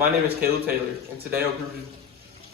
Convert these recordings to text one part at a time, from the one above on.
My name is Caleb Taylor, and today I'll be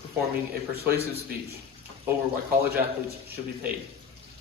performing a persuasive speech over why college athletes should be paid.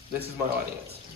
This is my audience.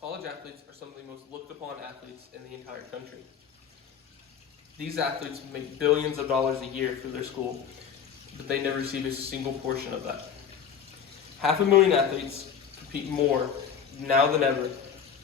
College athletes are some of the most looked upon athletes in the entire country. These athletes make billions of dollars a year through their school, but they never receive a single portion of that. 500,000 athletes compete more now than ever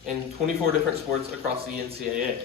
in 24 different sports across the NCAA.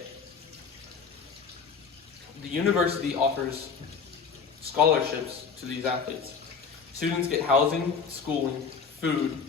The university offers scholarships to these athletes. Students get housing, schooling, food,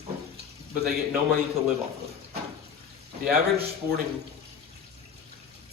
but they get no money to live off of. The average sporting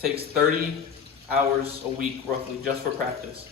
takes 30 hours a week, roughly, just for practice.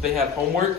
They have homework,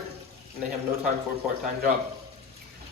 and they have no time for a part-time job.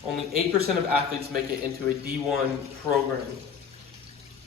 Only 8% of athletes make it into a D1 program.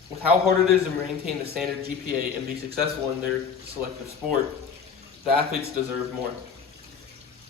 With how hard it is to maintain the standard GPA and be successful in their selective sport, the athletes deserve more.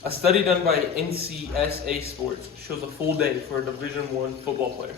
A study done by NCSA Sports shows a full day for a Division I football player.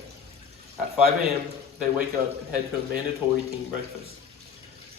At 5 a.m., they wake up and head to a mandatory team breakfast.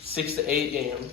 6 to 8 a.m.,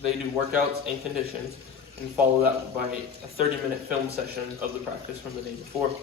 they do workouts and conditions, and follow that by a 30-minute film session of the practice from the day before.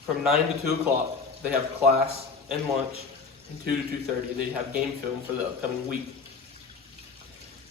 From 9 to 2 o'clock, they have class and lunch, and 2 to 2:30, they have game film for the upcoming week.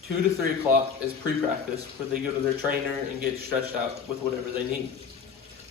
2 to 3 o'clock is pre-practice, where they go to their trainer and get stretched out with whatever they need.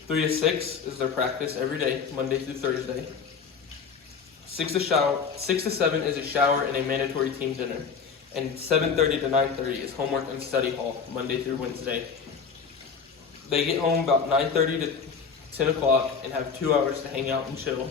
3 to 6 is their practice every day, Monday through Thursday. 6 to 7 is a shower and a mandatory team dinner. And 7:30 to 9:30 is homework and study hall, Monday through Wednesday. They get home about 9:30 to 10 o'clock and have 2 hours to hang out and chill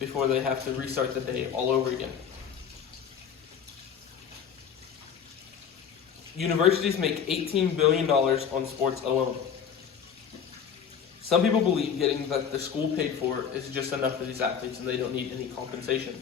before they have to restart the day all over again. Universities make $18 billion on sports alone. Some people believe getting that the school paid for is just enough for these athletes and they don't need any compensation.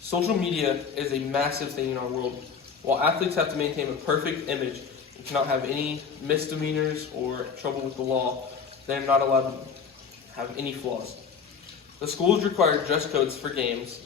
Social media is a massive thing in our world. While athletes have to maintain a perfect image and cannot have any misdemeanors or trouble with the law, they're not allowed to have any flaws. The schools require dress codes for games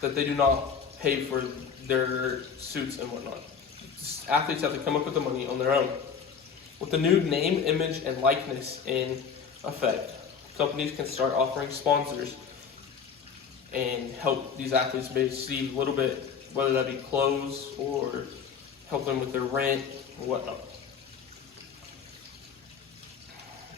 that they do not pay for their suits and whatnot. Athletes have to come up with the money on their own. With the new name, image, and likeness in effect, companies can start offering sponsors and help these athletes receive a little bit, whether that be clothes or help them with their rent or whatnot.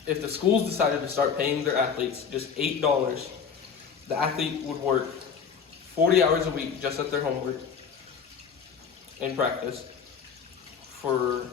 If the schools decided to start paying their athletes just $8, the athlete would work 40 hours a week just at their homework and practice for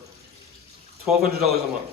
$1,200 a month.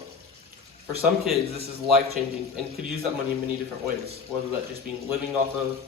For some kids, this is life-changing and could use that money in many different ways, whether that just being living off of,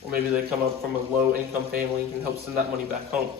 or maybe they come up from a low-income family and can help send that money back home.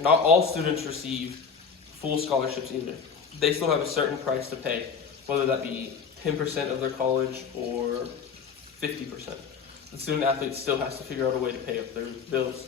Not all students receive full scholarships either. They still have a certain price to pay, whether that be 10% of their college or 50%. The student athlete still has to figure out a way to pay up their bills.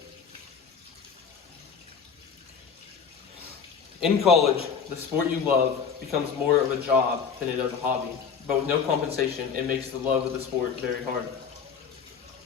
In college, the sport you love becomes more of a job than it does a hobby, but with no compensation, it makes the love of the sport very hard.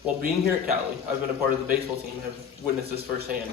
While being here at Cali, I've been a part of the baseball team and have witnessed this firsthand.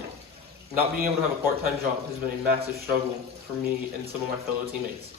Not being able to have a part-time job has been a massive struggle for me and some of my fellow teammates.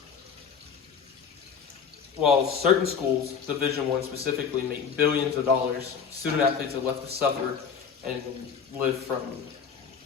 While certain schools, Division I specifically, make billions of dollars, student athletes are left to suffer and live from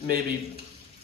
maybe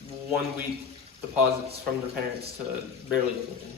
1 week deposits from their parents to barely anything.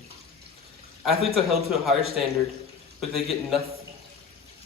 Athletes are held to a higher standard, but they get nothing.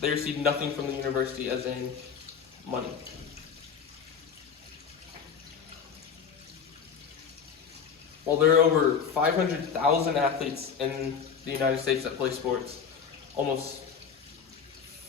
They receive nothing from the university, as in money. While there are over 500,000 athletes in the United States that play sports, almost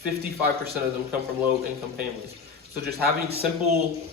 55% of them come from low-income families. So just having simple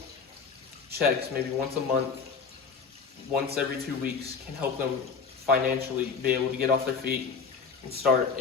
checks, maybe once a month, once every 2 weeks, can help them financially be able to get off their feet and start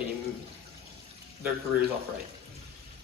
their careers off right.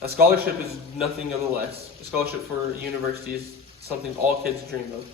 A scholarship is nothing other less. A scholarship for a university is something all kids dream of.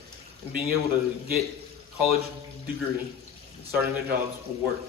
And being able to get college degree and starting their jobs will work.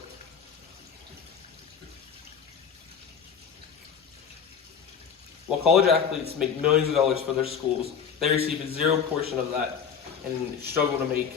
While college athletes make millions of dollars for their schools, they receive a zero portion of that and struggle to make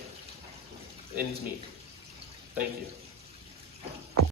ends meet. Thank you.